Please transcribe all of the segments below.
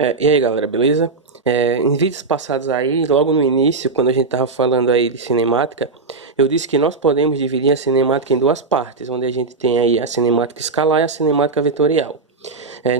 E aí galera, beleza? Em vídeos passados aí, logo no início, quando a gente tava falando aí de cinemática, eu disse que nós podemos dividir a cinemática em duas partes, onde a gente tem aí a cinemática escalar e a cinemática vetorial.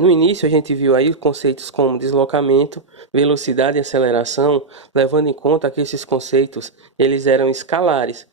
No início a gente viu aí conceitos como deslocamento, velocidade e aceleração, levando em conta que esses conceitos eles eram escalares.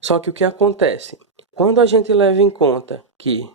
Só que o que acontece? Quando a gente leva em conta que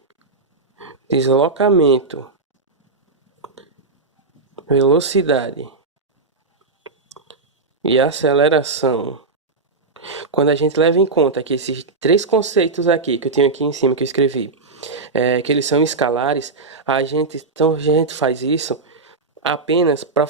deslocamento, velocidade e aceleração, quando a gente leva em conta que esses três conceitos aqui, que eu tenho aqui em cima, que eu escrevi, que eles são escalares, então a gente faz isso apenas para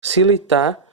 facilitar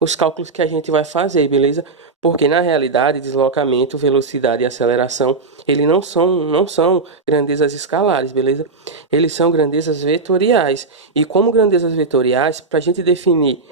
os cálculos que a gente vai fazer, beleza? Porque na realidade, deslocamento, velocidade e aceleração, eles não são grandezas escalares, beleza? Eles são grandezas vetoriais. E como grandezas vetoriais, para a gente definir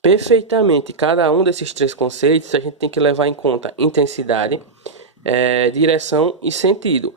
perfeitamente cada um desses três conceitos, a gente tem que levar em conta intensidade, direção e sentido.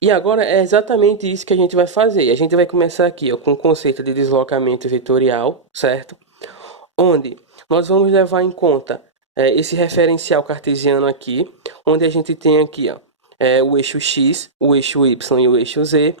E agora é exatamente isso que a gente vai fazer. A gente vai começar aqui com o conceito de deslocamento vetorial, certo? Onde nós vamos levar em conta esse referencial cartesiano aqui, onde a gente tem aqui o eixo x, o eixo y e o eixo z,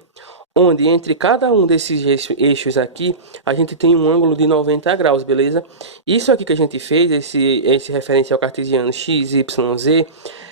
onde entre cada um desses eixos aqui, a gente tem um ângulo de 90 graus, beleza? Isso aqui que a gente fez, esse referencial cartesiano x, y, z,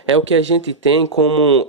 é o que a gente tem como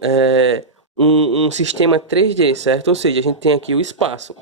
um sistema 3D, certo? Ou seja, a gente tem aqui o espaço,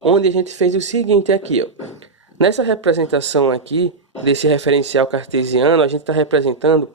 onde a gente fez o seguinte aqui, ó. Nessa representação aqui, desse referencial cartesiano, a gente está representando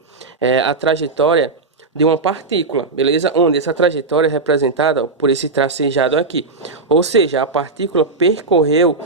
a trajetória de uma partícula, beleza? Onde essa trajetória é representada por esse tracejado aqui. Ou seja, a partícula percorreu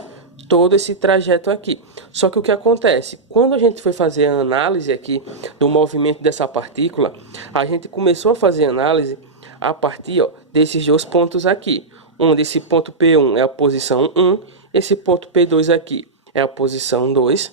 todo esse trajeto aqui. Só que o que acontece? Quando a gente foi fazer a análise aqui do movimento dessa partícula, a gente começou a fazer análise a partir desses dois pontos aqui. Onde esse ponto P1 é a posição 1, esse ponto P2 aqui é a posição 2,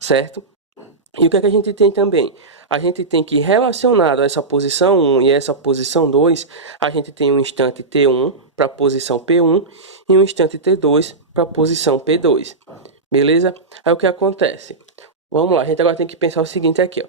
certo? E o que é que a gente tem também? A gente tem que, relacionado a essa posição 1 e essa posição 2, a gente tem um instante T1 para a posição P1 e um instante T2 para a posição P2. Beleza? Aí o que acontece? Vamos lá, a gente agora tem que pensar o seguinte aqui, ó.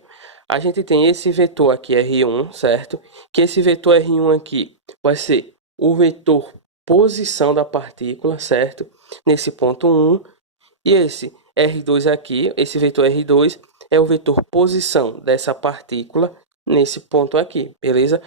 A gente tem esse vetor aqui, R1, certo? Que esse vetor R1 aqui vai ser o vetor posição da partícula, certo? Nesse ponto 1. E esse R2 aqui, esse vetor R2, é o vetor posição dessa partícula nesse ponto aqui, beleza?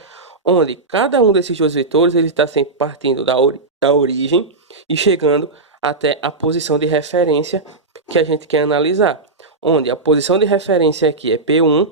Onde cada um desses dois vetores ele está sempre partindo da origem e chegando até a posição de referência que a gente quer analisar. Onde a posição de referência aqui é P1,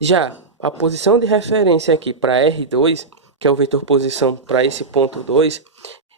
já a posição de referência aqui para R2, que é o vetor posição para esse ponto 2,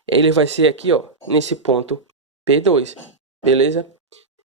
ele vai ser aqui, ó, nesse ponto P2. Beleza?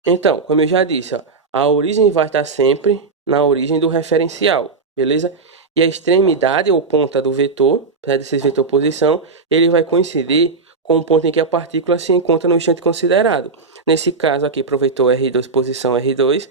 Então, como eu já disse, ó, a origem vai estar sempre na origem do referencial, beleza? E a extremidade ou ponta do vetor, desse vetor posição, ele vai coincidir com o ponto em que a partícula se encontra no instante considerado. Nesse caso aqui, para o vetor R2, posição R2,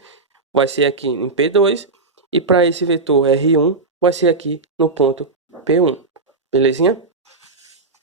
vai ser aqui em P2, e para esse vetor R1, vai ser aqui no ponto P1, belezinha?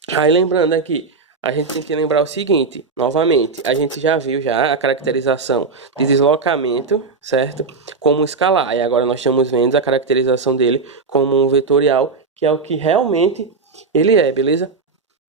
Aí lembrando aqui, a gente tem que lembrar o seguinte, novamente, a gente já viu a caracterização de deslocamento, certo? Como escalar, e agora nós estamos vendo a caracterização dele como um vetorial, que é o que realmente ele é, beleza?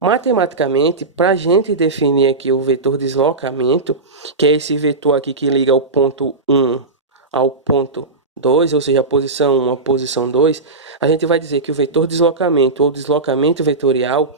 Matematicamente, para a gente definir aqui o vetor deslocamento, que é esse vetor aqui que liga o ponto 1 ao ponto 2, ou seja, a posição 1 à posição 2, a gente vai dizer que o vetor deslocamento ou deslocamento vetorial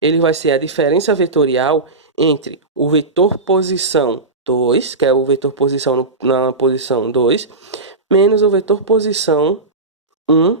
ele vai ser a diferença vetorial entre o vetor posição 2, que é o vetor posição na posição 2, menos o vetor posição 1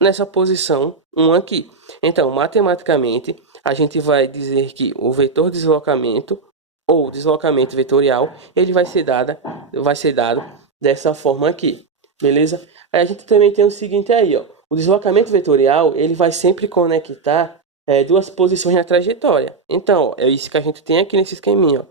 nessa posição 1 aqui. Então, matematicamente, a gente vai dizer que o vetor deslocamento ou deslocamento vetorial, ele vai ser dado dessa forma aqui, beleza? Aí a gente também tem o seguinte aí, ó, o deslocamento vetorial, ele vai sempre conectar duas posições na trajetória. Então, é isso que a gente tem aqui nesse esqueminha, ó.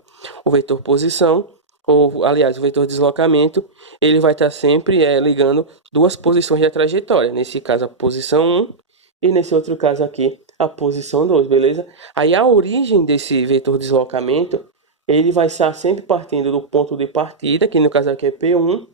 O vetor posição, ou aliás, o vetor deslocamento, ele vai estar sempre ligando duas posições da trajetória. Nesse caso, a posição 1 e nesse outro caso aqui, a posição 2, beleza? Aí a origem desse vetor deslocamento, ele vai estar sempre partindo do ponto de partida, que no caso aqui é P1,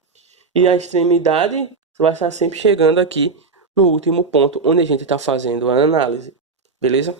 e a extremidade vai estar sempre chegando aqui no último ponto, onde a gente está fazendo a análise, beleza?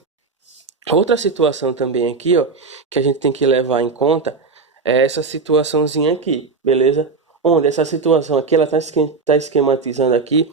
Outra situação também aqui, ó, que a gente tem que levar em conta é essa situaçãozinha aqui, beleza? Onde essa situação aqui, ela está esquematizando aqui,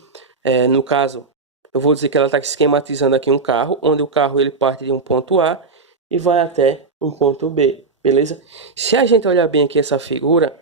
no caso, eu vou dizer que ela está esquematizando aqui um carro, onde o carro ele parte de um ponto A e vai até um ponto B, beleza? Se a gente olhar bem aqui essa figura,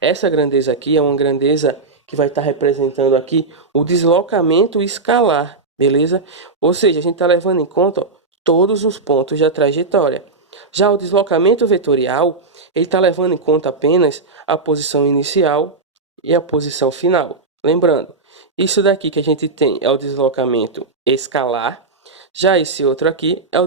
essa grandeza aqui é uma grandeza que vai estar representando aqui o deslocamento escalar, beleza? Ou seja, a gente está levando em conta, ó, todos os pontos da trajetória. Já o deslocamento vetorial, ele está levando em conta apenas a posição inicial e a posição final. Lembrando, isso daqui que a gente tem é o deslocamento escalar, já esse outro aqui é o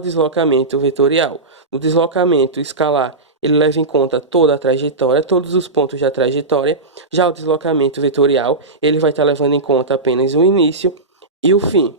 deslocamento vetorial. No deslocamento escalar, ele leva em conta toda a trajetória, todos os pontos da trajetória. Já o deslocamento vetorial, ele vai estar levando em conta apenas o início e o fim,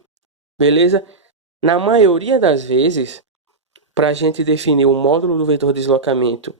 beleza? Na maioria das vezes, para a gente definir o módulo do vetor deslocamento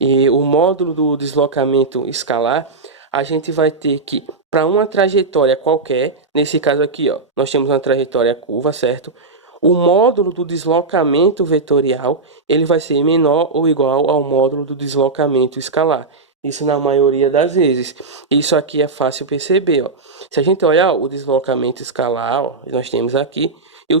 e o módulo do deslocamento escalar, a gente vai ter que, para uma trajetória qualquer, nesse caso aqui, ó, nós temos uma trajetória curva, certo? O módulo do deslocamento vetorial, ele vai ser menor ou igual ao módulo do deslocamento escalar. Isso na maioria das vezes. Isso aqui é fácil perceber, ó. Se a gente olhar o deslocamento escalar, ó, nós temos aqui, e o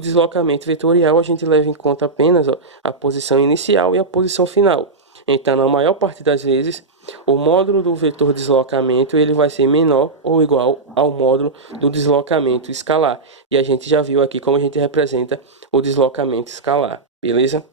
deslocamento vetorial a gente leva em conta apenas, ó, a posição inicial e a posição final. Então, na maior parte das vezes, o módulo do vetor deslocamento ele vai ser menor ou igual ao módulo do deslocamento escalar. E a gente já viu aqui como a gente representa o deslocamento escalar, beleza?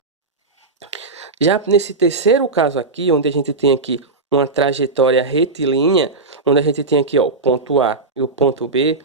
Já nesse terceiro caso aqui, onde a gente tem aqui uma trajetória retilínea, onde a gente tem aqui, ó, o ponto A e o ponto B,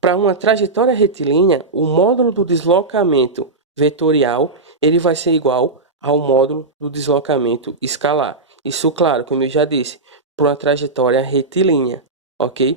para uma trajetória retilínea, o módulo do deslocamento vetorial ele vai ser igual ao módulo do deslocamento escalar. Isso, claro, como eu já disse, para uma trajetória retilínea, ok?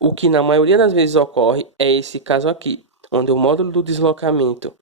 O que na maioria das vezes ocorre é esse caso aqui, onde o módulo do deslocamento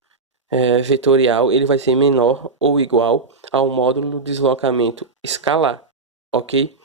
vetorial ele vai ser menor ou igual ao módulo do deslocamento escalar, ok?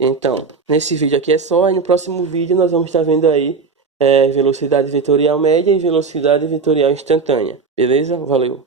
Então, nesse vídeo aqui é só, e no próximo vídeo nós vamos estar vendo aí velocidade vetorial média e velocidade vetorial instantânea. Beleza? Valeu!